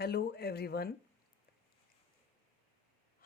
Hello everyone.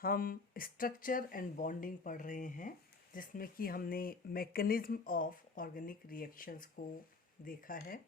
हम structure and bonding पढ़ रहे हैं जिसमें कि हमने मैकेनिज्म ऑफ ऑर्गेनिक रिएक्शंस को देखा है।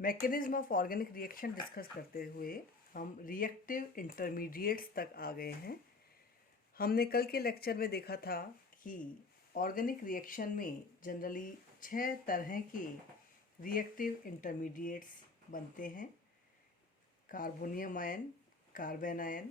Mechanism of organic reaction discuss करते हुए हम रिएक्टिव इंटरमीडिएट्स तक आ गए हैं। हमने कल के लेक्चर में देखा था कि ऑर्गेनिक रिएक्शन में जनरली 6 तरह के रिएक्टिव इंटरमीडिएट्स बनते हैं। Carbonium ion, carbon ion,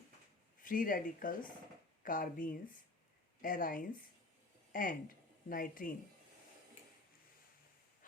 free radicals, carbenes, arynes and nitrene.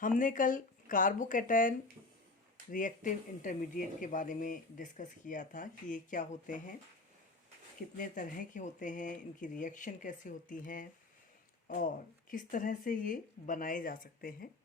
हमने कल कार्बोकैटायन रिएक्टिव इंटरमीडिएट के बारे में डिस्कस किया था कि ये क्या होते हैं, कितने तरह के होते हैं, इनकी रिएक्शन कैसी होती हैं और किस तरह से ये बनाए जा सकते हैं।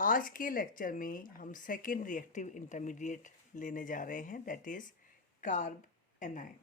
आज के लेक्चर में हम सेकेंड रिएक्टिव इंटरमीडिएट लेने जा रहे हैं, that is carb anion.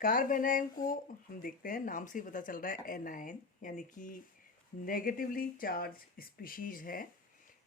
Carb anion को हम देखते हैं, नाम से ही पता चल रहा है एनायन यानी कि नेगेटिवली चार्ज स्पीशीज है।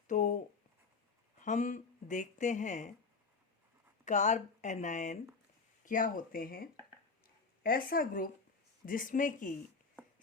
तो हम देखते हैं कार्ब एनायन क्या होते हैं। ऐसा ग्रुप जिसमें कि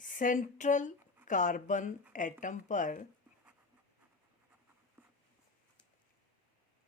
सेंट्रल कार्बन एटम पर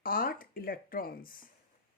8 इलेक्ट्रॉन्स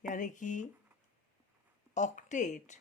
यानी कि ऑक्टेट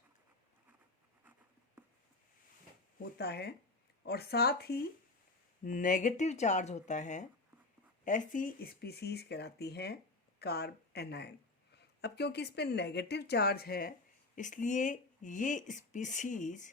होता है और साथ ही नेगेटिव चार्ज होता है, ऐसी स्पीसीज कहलाती है कार्ब एनायन। अब क्योंकि इस पे नेगेटिव चार्ज है इसलिए ये स्पीसीज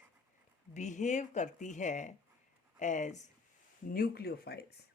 बिहेव करती है एज न्यूक्लियोफाइल्स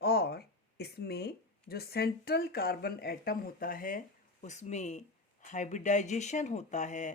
और इसमें जो सेंट्रल कार्बन एटम होता है उसमें हाइब्रिडाइजेशन होता है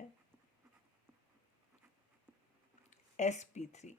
sp3।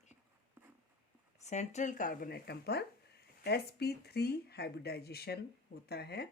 सेंट्रल कार्बन एटम पर sp3 हाइब्रिडाइजेशन होता है,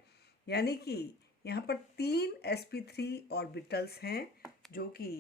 यानी कि यहाँ पर 3 sp3 ऑर्बिटल्स हैं जो कि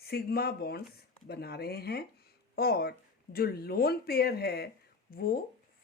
सिग्मा बॉन्ड्स बना रहे हैं और जो लोन पेयर है वो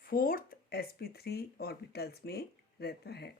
4th sp3 ऑर्बिटल्स में रहता है।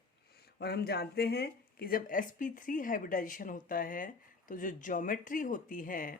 और हम जानते हैं कि जब sp3 हाइब्रिडाइजेशन होता है तो जो ज्योमेट्री होती है,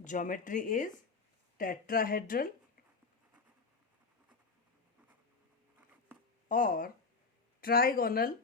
ज्योमेट्री इज टेट्राहेड्रल और ट्राइगोनल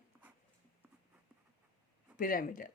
पिरामिडल।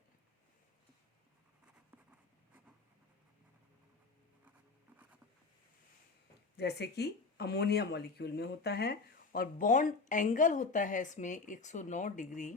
जैसे कि अमोनिया मॉलिक्यूल में होता है और बॉन्ड एंगल होता है इसमें 109 डिग्री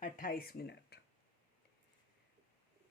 28 मिनट।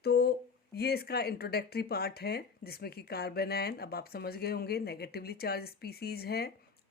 तो ये इसका इंट्रोडक्टरी पार्ट है जिसमें कि कार्बन आयन, अब आप समझ गए होंगे, नेगेटिवली चार्ज स्पीसीज है,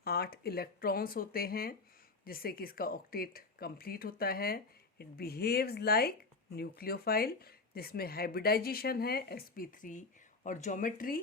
8 इलेक्ट्रॉन्स होते हैं जिससे कि इसका ऑक्टेट कंप्लीट होता है। इट बिहेव्स लाइक न्यूक्लियोफाइल जिसमें हाइब्रिडाइजेशन है sp3 और ज्योमेट्री,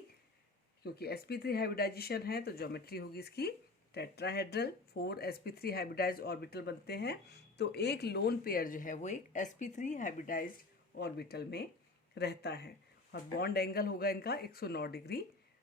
क्योंकि sp3 हाइब्रिडाइजेशन है तो ज्योमेट्री होगी इसकी टेट्राहेड्रल, 4 sp3 हाइब्रिडाइज्ड ऑर्बिटल बनते हैं। तो एक लोन पेयर जो है वो एक sp3 हाइब्रिडाइज्ड ऑर्बिटल में रहता है और बॉन्ड एंगल होगा इनका 109 डिग्री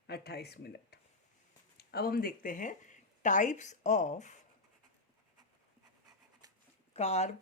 28 मिनट। अब हम देखते हैं types of carb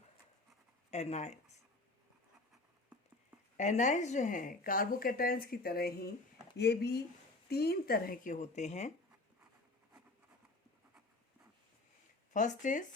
anions. Anions जो हैं कार्बोकैटायंस की तरह ही ये भी 3 तरह के होते हैं। First is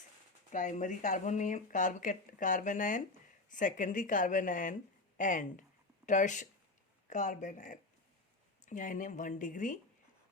primary carbon ion, secondary carbon ion and tertiary carbon ion, यानी 1 डिग्री,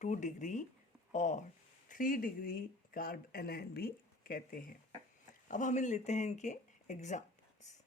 2 डिग्री और 3 डिग्री कार्ब एनायन भी कहते हैं। अब हम लेते हैं इनके एग्जाम्पल्स।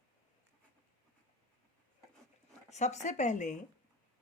सबसे पहले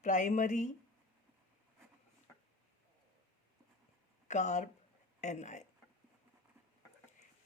primary carb anion.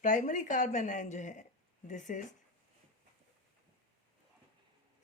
Primary carb anion जो है this is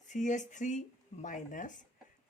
CH3 minus,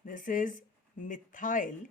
this is methyl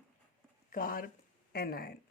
carb anion.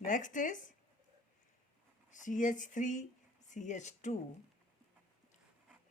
Next is CH3 CH2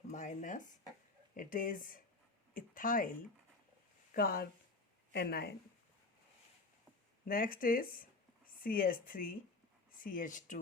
minus, it is ethyl carb anion. Next is CH3 CH2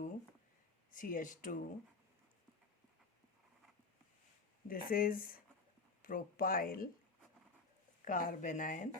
CH2 This is propyl carbanion,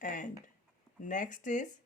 and next is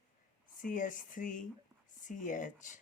CH3CH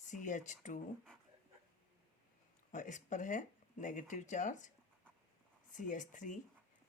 CH2, और इस पर है negative charge CH3.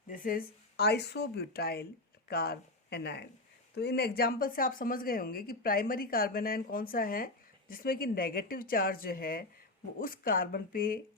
This is isobutyl carb anion. तो in example से आप समझ गए होंगे कि प्राइमरी कार्बन आयन कौन सा है जिसमें कि नेगेटिव चार्ज जो है वो उस कार्बन पे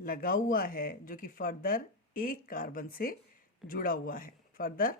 लगा हुआ है जो कि फर्दर एक कार्बन से जुड़ा हुआ है. फर्दर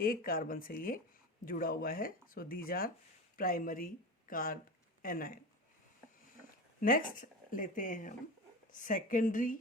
एक कार्बन से ये जुड़ा हुआ है. So these are primary carbanion. Next लेते हैं हम secondary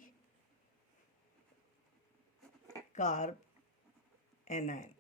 carbanion.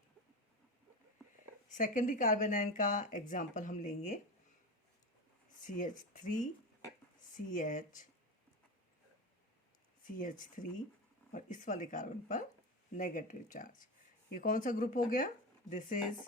Secondary carbanion का एग्जाम्पल हम लेंगे CH3 और इस वाले कार्बन पर नेगेटिव चार्ज. ये कौन सा ग्रुप हो गया? This is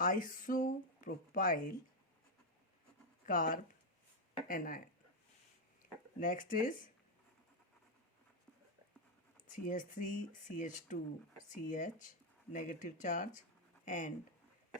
isopropyl carb anion. Next is CH3 CH2 CH negative charge and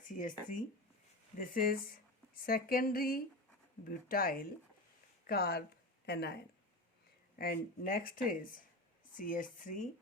CH3. This is secondary butyl carb anion. And next is CH3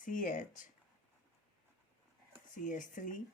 CH CH3.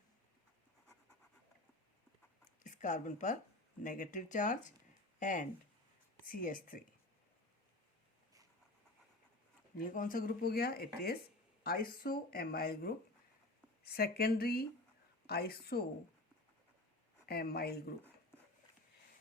इस कार्बन पर negative charge and CH3. ये कौन सा group हो गया? It is isoamyl group, secondary isoamyl group.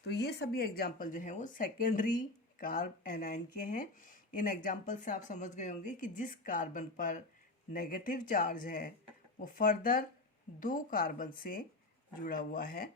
तो ये सभी एग्जाम्पल जो हैं वो सेकेंडरी कार्ब एनायन के हैं. इन एग्जाम्पल से आप समझ गए होंगे कि जिस कार्बन पर नेगेटिव चार्ज है वो फर्दर दो कार्बन से जुड़ा हुआ है.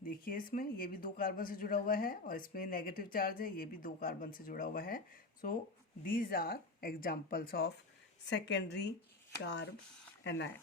देखिए इसमें ये भी दो कार्बन से जुड़ा हुआ है और इसमें नेगेटिव चार्ज है, ये भी दो कार्बन से जुड़ा हुआ है. सो these are examples of secondary carb anion.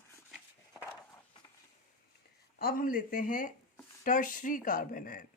अब हम लेते हैं tertiary carb anion.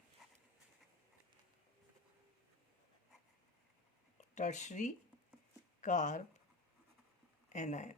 Tertiary carb anion.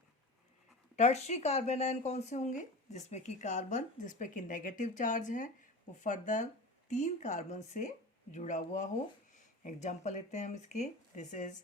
Tertiary carb anion कौन से होंगे? जिसमें कि कार्बन जिसपे कि नेगेटिव चार्ज है वो फर्दर तीन कार्बन से जुड़ा हुआ हो. एग्जाम्पल लेते हैं हम इसके. This is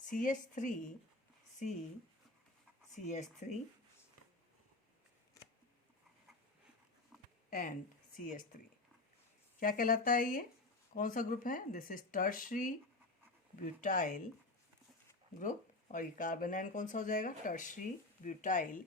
CH3 CH3 and CH3. क्या कहलाता है ये? कौन सा ग्रुप है? This is tertiary butyl group. और ये कार्ब एनायन कौन सा हो जाएगा? Tertiary butyl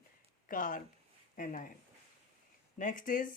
carb anion. Next is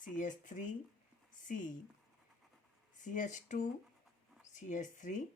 CH3 CH2 CH3.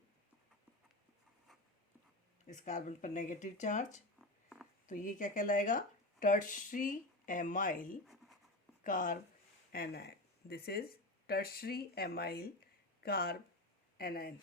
इस कार्बन पर नेगेटिव चार्ज, तो ये क्या कहलाएगा? Tertiary amyl carb anion. This is tertiary amyl carb anion.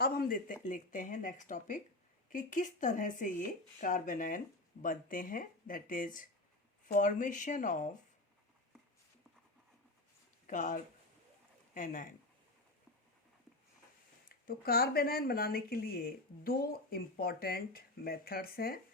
अब हम लिखते हैं नेक्स्ट टॉपिक कि किस तरह से ये कार्ब एनायन बनते हैं. That is formation of carb anion. तो कार्ब एनायन बनाने के लिए दो इम्पॉर्टेंट मेथड्स हैं.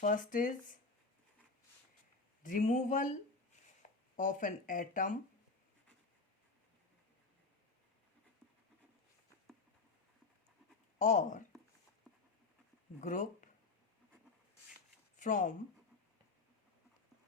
First is removal of an atom और ग्रुप फ्रॉम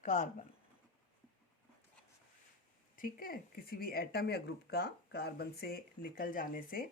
कार्बन. ठीक है, किसी भी एटम या ग्रुप का कार्बन से निकल जाने से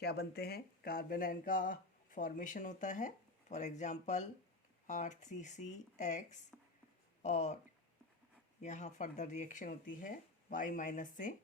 क्या बनते हैं? कार्ब एनायन का फॉर्मेशन होता है. फॉर एग्जांपल R3CX और यहाँ फर्दर रिएक्शन होती है Y- से.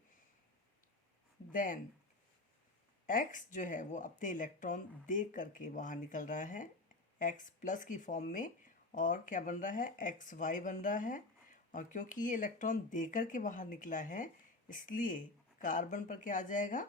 देन X जो है वो अपने इलेक्ट्रॉन दे करके बाहर निकल रहा है X+ की फॉर्म में, और क्या बन रहा है? XY बन रहा है. और क्योंकि ये इलेक्ट्रॉन दे करके बाहर निकला है इसलिए कार्बन पर क्या आ जाएगा?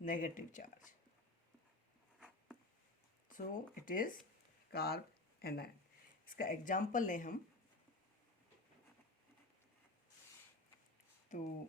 Negative charge. So it is carb anion. इसका एग्जाम्पल लें हम तो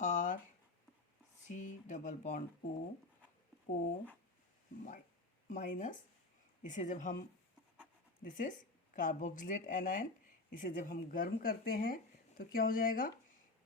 RC double bond O O minus, इसे जब हम, दिस इज कार्बोक्सिलेट एनायन, इसे जब हम गर्म करते हैं तो क्या हो जाएगा,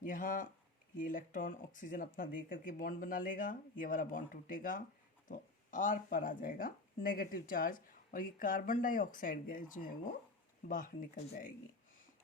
यहाँ ये इलेक्ट्रॉन ऑक्सीजन अपना दे करके बॉन्ड बना लेगा, ये वाला बॉन्ड टूटेगा तो R पर आ जाएगा नेगेटिव चार्ज, और ये कार्बन डाइऑक्साइड गैस जो है वो बाहर निकल जाएगी।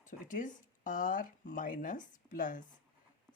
So it is R minus plus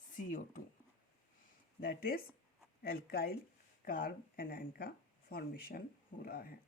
CO2, that is alkyl carb anion का फॉर्मेशन हो रहा है।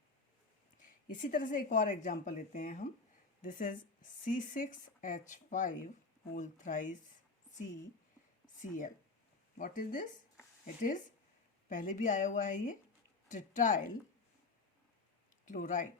इसी तरह से एक और एग्जांपल लेते हैं हम। This is C6H5 whole thrice CCl। What is this? It is, पहले भी आया हुआ है ये, ट्रिटाइल क्लोराइड।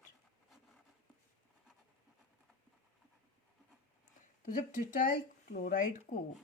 तो जब ट्रिटाइल क्लोराइड को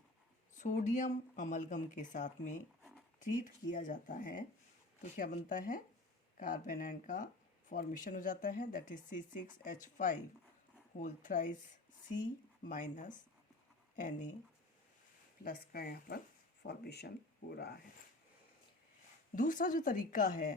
सोडियम अमलगम के साथ में ट्रीट किया जाता है तो क्या बनता है, कार्बन एनायन का फॉर्मेशन हो जाता है, that is C6H5 whole thrice C minus Na plus का यहाँ पर फॉर्मेशन हो रहा है। दूसरा जो तरीका है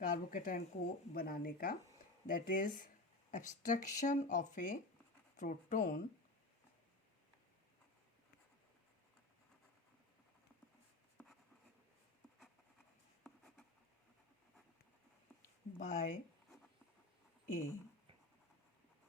कार्बोकेटायन को बनाने का, that is abstraction of a proton by a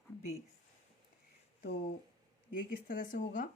base. तो ये किस तरह से होगा,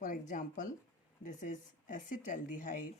for example this is acetaldehyde,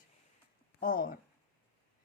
और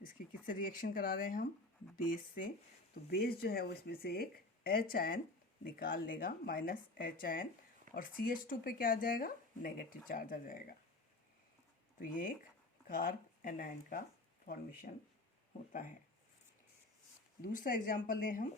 इसकी किससे रिएक्शन करा रहे हैं हम, बेस से। तो बेस जो है वो इसमें से एक H आयन निकाल लेगा, माइनस H आयन, और CH2 पे क्या आ जाएगा, नेगेटिव चार्ज आ जाएगा। तो ये एक कार्ब एनायन का फॉर्मेशन होता है। दूसरा एग्जाम्पल लें हम,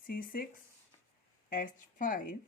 C6H5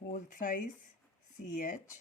whole thrice CH,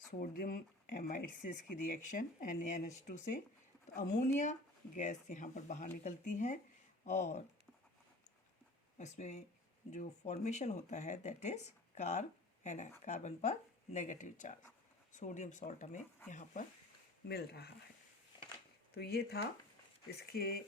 sodium amide से इसकी रिएक्शन NaNH2 से, तो अमोनिया गैस यहाँ पर बाहर निकलती है, और इसमें जो फॉर्मेशन होता है that is carb anion, carbon पर नेगेटिव चार्ज, सोडियम सॉल्ट हमें यहाँ पर मिल रहा है। तो ये था इसके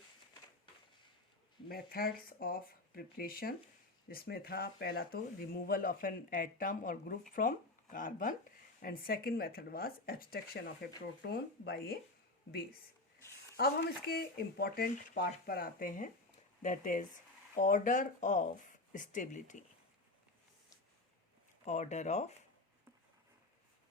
मेथड्स ऑफ प्रिपरेशन, जिसमें था पहला तो रिमूवल ऑफ एन एटम और group from carbon, and second method was abstraction of a proton by a base. अब हम इसके इम्पॉर्टेंट पार्ट पर आते हैं, that is order of stability. Order of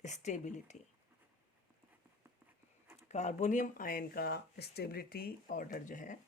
stability, carbonium ion का स्टेबिलिटी ऑर्डर जो है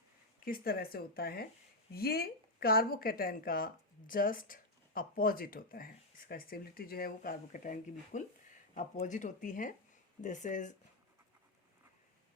किस तरह से होता है, ये कार्बोकेटायन का जस्ट अपोजिट होता है। इसका स्टेबिलिटी जो है वो कार्बोकेटायन की बिल्कुल अपोजिट होती है। दिस इज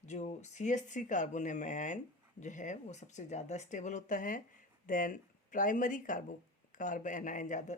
जो CH3 कार्बोनियम आयन जो है वो सबसे ज़्यादा स्टेबल होता है, देन प्राइमरी कार्ब एनायन ज़्यादा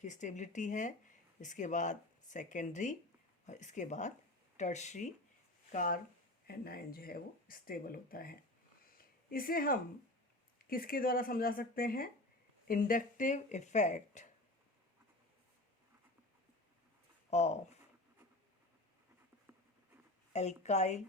की स्टेबिलिटी है, इसके बाद सेकेंडरी, और इसके बाद टर्शरी कार्ब एनायन जो है वो स्टेबल होता है। इसे हम किसके द्वारा समझा सकते हैं, inductive effect of alkyl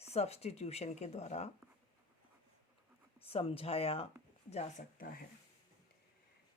substitution के द्वारा समझाया जा सकता है।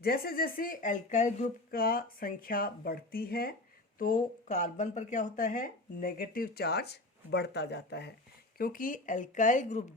जैसे जैसे एल्काइल ग्रुप का संख्या बढ़ती है तो कार्बन पर क्या होता है, नेगेटिव चार्ज बढ़ता जाता है, क्योंकि एल्काइल ग्रुप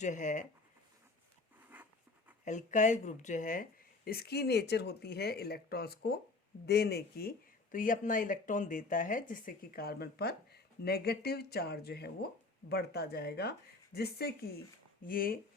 जो है इसकी नेचर होती है इलेक्ट्रॉन्स को देने की, तो ये अपना इलेक्ट्रॉन देता है जिससे कि कार्बन पर नेगेटिव चार्ज जो है वो बढ़ता जाएगा, जिससे कि ये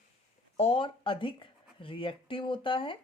और अधिक रिएक्टिव होता है,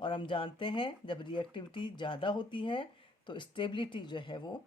और हम जानते हैं जब रिएक्टिविटी ज़्यादा होती है तो स्टेबिलिटी जो है वो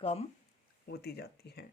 कम होती जाती है।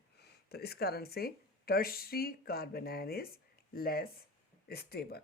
तो इस कारण से tertiary carbon ion is less stable.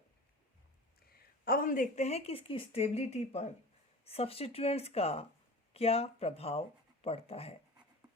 अब हम देखते हैं कि इसकी स्टेबिलिटी पर सब्स्टिट्यूएंट्स का क्या प्रभाव पड़ता है।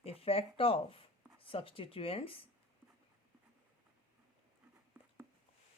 Effect of substituents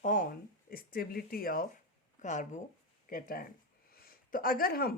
on stability of carbocation. तो अगर हम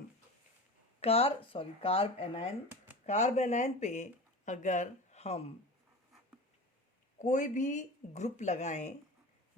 कार्ब एनायन पे अगर हम कोई भी ग्रुप लगाएं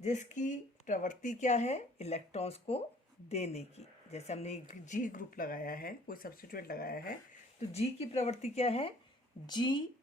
जिसकी प्रवृत्ति क्या है, इलेक्ट्रॉन्स को देने की। जैसे हमने एक जी ग्रुप लगाया है, कोई सब्स्टिट्यूएंट लगाया है, तो जी की प्रवृत्ति क्या है, जी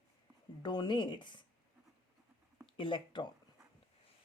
डोनेट्स इलेक्ट्रॉन।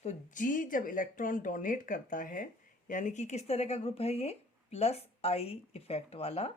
तो जी जब इलेक्ट्रॉन डोनेट करता है, यानी कि किस तरह का ग्रुप है ये, प्लस आई इफेक्ट वाला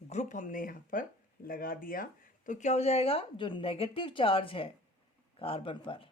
ग्रुप हमने यहाँ पर लगा दिया। तो क्या हो जाएगा, जो नेगेटिव चार्ज है कार्बन पर,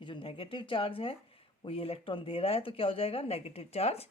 ये जो नेगेटिव चार्ज है वो ये इलेक्ट्रॉन दे रहा है, तो क्या हो जाएगा, नेगेटिव चार्ज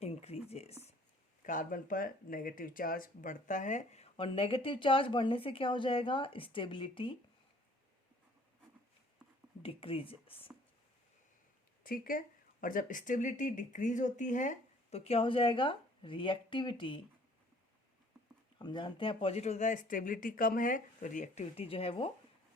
इंक्रीजेस। कार्बन पर नेगेटिव चार्ज बढ़ता है, और नेगेटिव चार्ज बढ़ने से क्या हो जाएगा, स्टेबिलिटी डिक्रीजेस। ठीक है, और जब स्टेबिलिटी डिक्रीज होती है तो क्या हो जाएगा, रिएक्टिविटी। हम जानते हैं पॉजिटिव होता है, स्टेबिलिटी कम है तो रिएक्टिविटी जो है वो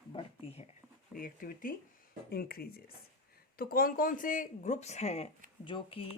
बढ़ती है, रिएक्टिविटी इंक्रीजेस। तो कौन कौन से ग्रुप्स हैं जो कि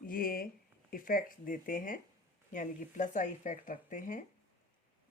ये इफ़ेक्ट देते हैं, यानी कि प्लस आई इफ़ेक्ट रखते हैं।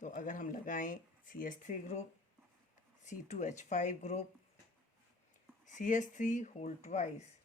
तो अगर हम लगाएं CH3 group, C2H5 group, CH3 whole twice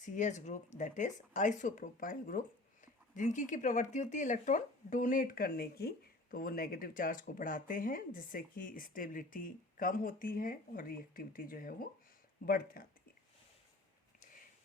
CH group, that is isopropyl group, जिनकी की प्रवृत्ति होती है इलेक्ट्रॉन डोनेट करने की, तो वो नेगेटिव चार्ज को बढ़ाते हैं जिससे कि स्टेबिलिटी कम होती है और रिएक्टिविटी जो है वो बढ़ जाती है।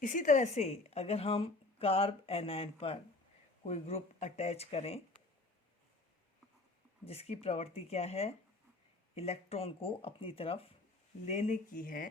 इसी तरह से अगर हम कार्ब एनायन पर कोई ग्रुप अटैच करें जिसकी प्रवृत्ति क्या है, इलेक्ट्रॉन को अपनी तरफ लेने की है,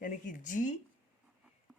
यानी कि G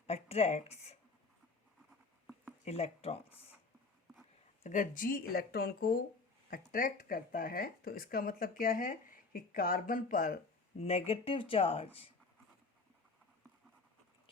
अट्रैक्ट्स इलेक्ट्रॉन्स। अगर G इलेक्ट्रॉन को अट्रैक्ट करता है तो इसका मतलब क्या है कि कार्बन पर नेगेटिव चार्ज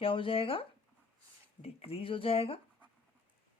क्या हो जाएगा, डिक्रीज हो जाएगा।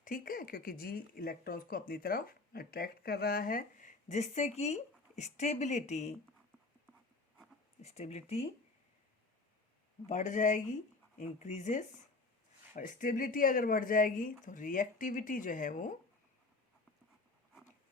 ठीक है, क्योंकि G इलेक्ट्रॉन्स को अपनी तरफ अट्रैक्ट कर रहा है, जिससे कि स्टेबिलिटी बढ़ जाएगी, इंक्रीजेस। और स्टेबिलिटी अगर बढ़ जाएगी तो रिएक्टिविटी जो है वो,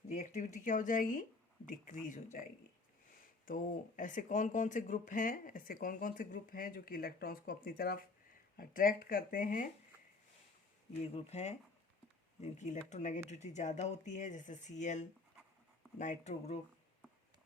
रिएक्टिविटी क्या हो जाएगी, डिक्रीज हो जाएगी। तो ऐसे कौन कौन से ग्रुप हैं जो कि इलेक्ट्रॉन्स को अपनी तरफ अट्रैक्ट करते हैं। ये ग्रुप हैं जिनकी इलेक्ट्रोनेगेटिविटी ज़्यादा होती है, जैसे Cl, nitro group,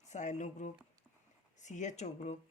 cyano group, CHO group,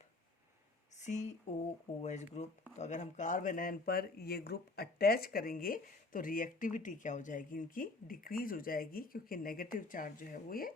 COOH group. तो अगर हम कार्बन आयन पर ये ग्रुप अटैच करेंगे तो रिएक्टिविटी क्या हो जाएगी, इनकी डिक्रीज हो जाएगी, क्योंकि नेगेटिव चार्ज जो है वो ये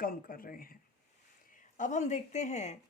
कम कर रहे हैं। अब हम देखते हैं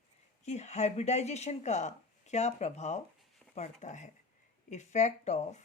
कि हाइब्रिडाइजेशन का क्या प्रभाव पड़ता है। Effect of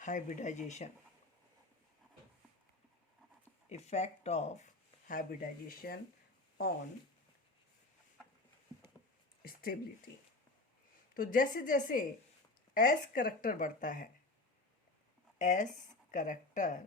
hybridisation, effect of hybridisation on stability. तो जैसे जैसे S करैक्टर बढ़ता है, S करैक्टर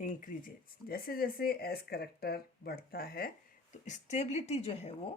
इंक्रीजेस, जैसे जैसे S करैक्टर बढ़ता है तो स्टेबिलिटी जो है वो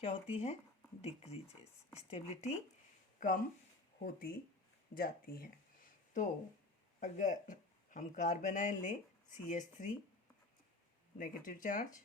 क्या होती है, डिक्रीजेस, स्टेबिलिटी कम होती जाती है। तो अगर हम कार्बन आयन लें, CH3 negative charge,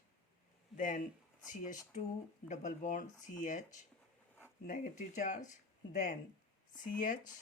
then CH2 double bond CH negative charge, then CH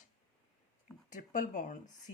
triple bond C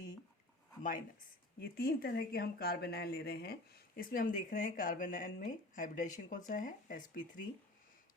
minus. ये तीन तरह के हम कार्बन आयन ले रहे हैं। इसमें हम देख रहे हैं कार्बन आयन में हाइब्रिडाइजेशन कौन सा है, sp3,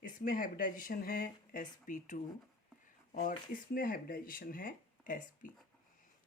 इसमें हाइब्रिडाइजेशन है sp2, और इसमें हाइब्रिडाइजेशन है sp।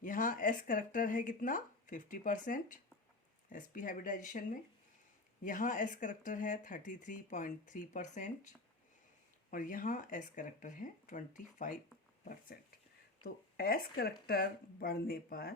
यहाँ S करैक्टर है कितना, 50% sp हाइब्रिडाइजेशन में। यहाँ S करैक्टर है 33.3% और यहाँ S करैक्टर है 25%। तो S करैक्टर बढ़ने पर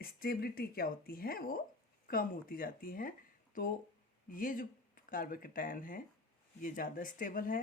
स्टेबिलिटी क्या होती है, वो कम होती जाती है। तो ये जो कार्बोकैटायन है ये ज़्यादा स्टेबल है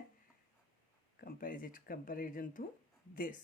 कंपैरिजन टू दिस,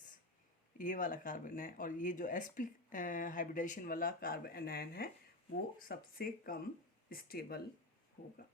ये वाला कार्बन है। और ये जो sp हाइब्रिडाइजेशन वाला कार्बन आयन है वो सबसे कम स्टेबल होगा।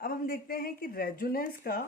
अब हम देखते हैं कि रेजोनेंस का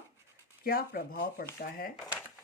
क्या प्रभाव पड़ता है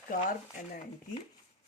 कार्ब एनायन की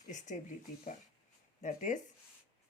स्टेबिलिटी पर, that is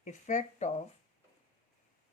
effect of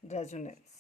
resonance.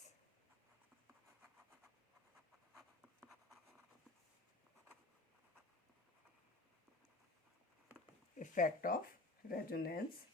Effect of resonance.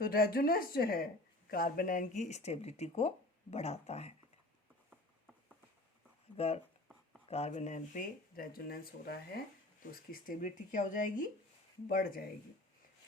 तो रेजोनेंस जो है कार्बन आयन की स्टेबिलिटी को बढ़ाता है। अगर कार्बन आयन पे रेजोनेंस हो रहा है तो उसकी स्टेबिलिटी क्या हो जाएगी, बढ़ जाएगी।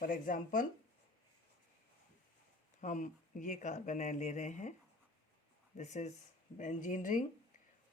फॉर एग्जांपल हम ये कार्बन आयन ले रहे हैं, दिस इज बेंजीन रिंग,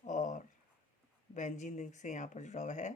और बेंजीन रिंग से यहाँ पर जुड़ा हुआ है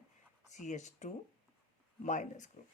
CH2 माइनस ग्रुप।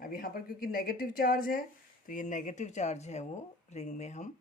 अब यहाँ पर क्योंकि नेगेटिव चार्ज है तो ये नेगेटिव चार्ज है वो रिंग में हम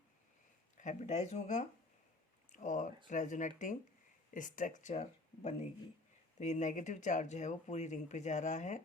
हाइब्रिडाइज होगा और रेजोनेटिंग स्ट्रक्चर बनेगी। तो ये नेगेटिव चार्ज जो है वो पूरी रिंग पे जा रहा है।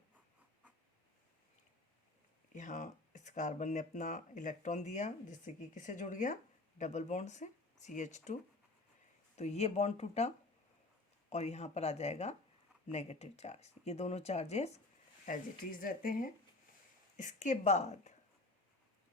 यहाँ इस कार्बन ने अपना इलेक्ट्रॉन दिया जिससे कि किससे जुड़ गया, डबल बॉन्ड से, CH2। तो ये बॉन्ड टूटा और यहाँ पर आ जाएगा नेगेटिव चार्ज। ये दोनों चार्जेस एज इट इज रहते हैं। इसके बाद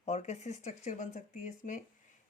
और कैसी स्ट्रक्चर बन सकती है इसमें,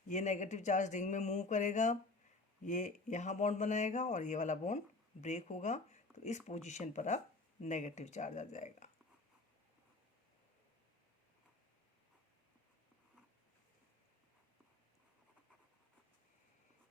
ये नेगेटिव चार्ज रिंग में मूव करेगा, ये यहाँ बॉन्ड बनाएगा और ये वाला बॉन्ड ब्रेक होगा। तो इस पोजीशन पर अब नेगेटिव चार्ज आ जाएगा।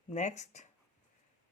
नेक्स्ट,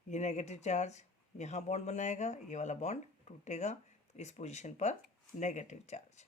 ये नेगेटिव चार्ज यहाँ बॉन्ड बनाएगा, ये वाला बॉन्ड टूटेगा, तो इस पोजीशन पर नेगेटिव चार्ज।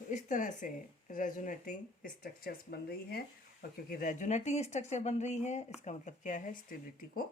तो इस तरह से रेजोनेटिंग स्ट्रक्चर्स बन रही है। और क्योंकि रेजोनेटिंग स्ट्रक्चर बन रही है इसका मतलब क्या है, स्टेबिलिटी को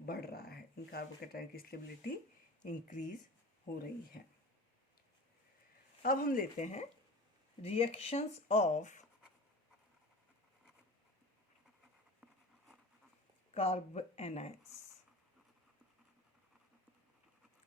बढ़ रहा है, इन कार्बोकेटायन की स्टेबिलिटी इंक्रीज हो रही है। अब हम लेते हैं रिएक्शंस ऑफ कार्बोनाइन्स।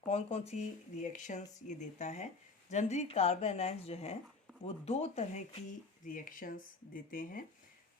कौन कौन सी रिएक्शंस ये देता है। जनरली कार्बोनाइन्स जो है वो दो तरह की रिएक्शंस देते हैं।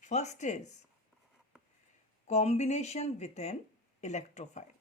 First is combination with an electrophile.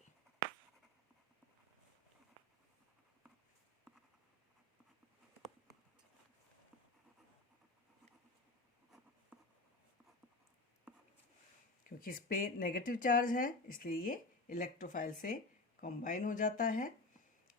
क्योंकि इस पे नेगेटिव चार्ज है इसलिए ये इलेक्ट्रोफाइल से कंबाइन हो जाता है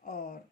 और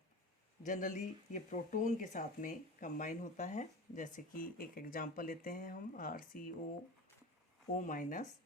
जनरली ये प्रोटॉन के साथ में कंबाइन होता है। जैसे कि एक एग्जांपल लेते हैं हम, RCOO माइनस।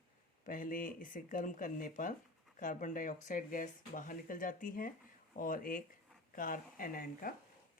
पहले इसे गर्म करने पर कार्बन डाइऑक्साइड गैस बाहर निकल जाती है और एक कार्ब एनायन का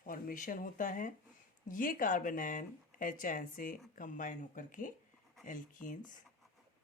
फॉर्मेशन होता है। ये कार्बन आयन H आयन से कंबाइन होकर के एल्कीन्स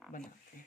बनाते हैं।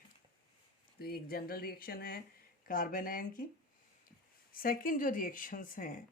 तो ये एक जनरल रिएक्शन है कार्बन आयन की। सेकंड जो रिएक्शंस हैं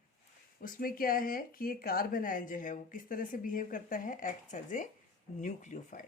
उसमें क्या है कि ये कार्बन आयन जो है वो किस तरह से बिहेव करता है, acts as a nucleophile.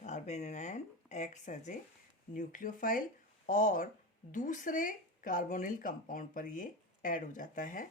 Carbanion acts as a nucleophile और दूसरे कार्बोनिल कंपाउंड पर ये ऐड हो जाता है।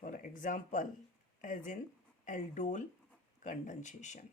For example as in aldol condensation.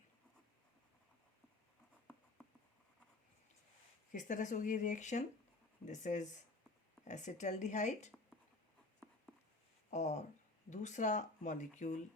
किस तरह से होगी रिएक्शन, दिस इज एसिटल्डिहाइड और दूसरा मॉलिक्यूल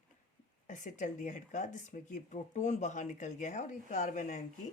एसिटल्डिहाइड का जिसमें कि प्रोटॉन बाहर निकल गया है और ये कार्बन आयन की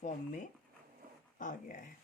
फॉर्म में आ गया है।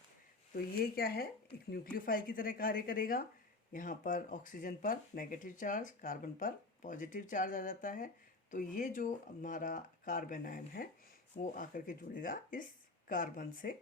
तो ये क्या है, एक न्यूक्लियोफाइल की तरह कार्य करेगा। यहाँ पर ऑक्सीजन पर नेगेटिव चार्ज, कार्बन पर पॉजिटिव चार्ज आ जाता है। तो ये जो हमारा कार्बन आयन है वो आकर के जुड़ेगा इस कार्बन से,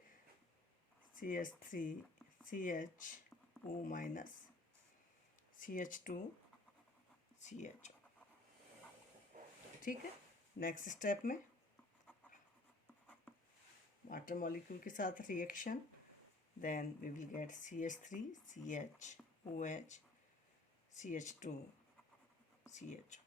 CH3 CHO minus CH2 CHO। ठीक है। नेक्स्ट स्टेप में वाटर मॉलिक्यूल के साथ reaction, then we will get CH3 CHOH CH2 CHO।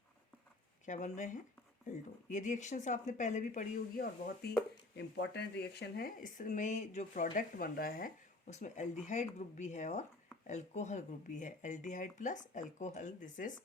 क्या बन रहे हैं, एल्डोल। ये रिएक्शंस आपने पहले भी पढ़ी होगी और बहुत ही इम्पॉर्टेंट रिएक्शन है। इसमें जो प्रोडक्ट बन रहा है उसमें एल्डिहाइड ग्रुप भी है और एल्कोहल ग्रुप भी है। Aldehyde plus alcohol, this is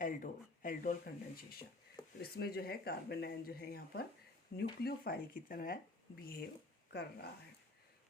aldol, aldol condensation. तो इसमें जो है कार्बन आयन जो है यहाँ पर न्यूक्लियोफाइल की तरह बिहेव कर रहा है।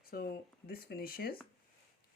So this finishes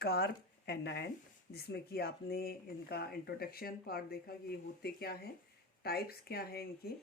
carb anion जिसमें कि आपने इनका इंट्रोडक्शन पार्ट देखा कि ये होते क्या हैं, टाइप्स क्या हैं इनके,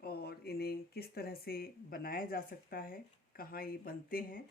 और इन्हें किस तरह से बनाया जा सकता है, कहाँ ये बनते हैं,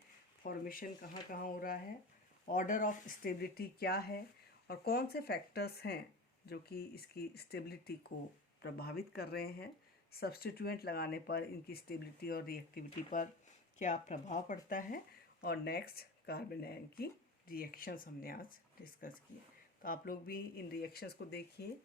फॉर्मेशन कहाँ कहाँ हो रहा है, ऑर्डर ऑफ स्टेबिलिटी क्या है, और कौन से फैक्टर्स हैं जो कि इसकी स्टेबिलिटी को प्रभावित कर रहे हैं, सब्स्टिट्यूएंट लगाने पर इनकी स्टेबिलिटी और रिएक्टिविटी पर क्या प्रभाव पड़ता है, और नेक्स्ट कार्बन आयन की रिएक्शंस हमने आज डिस्कस किए। तो आप लोग भी इन रिएक्शंस को देखिए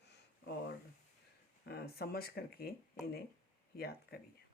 और समझ करके इन्हें याद करिए।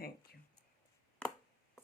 Thank you.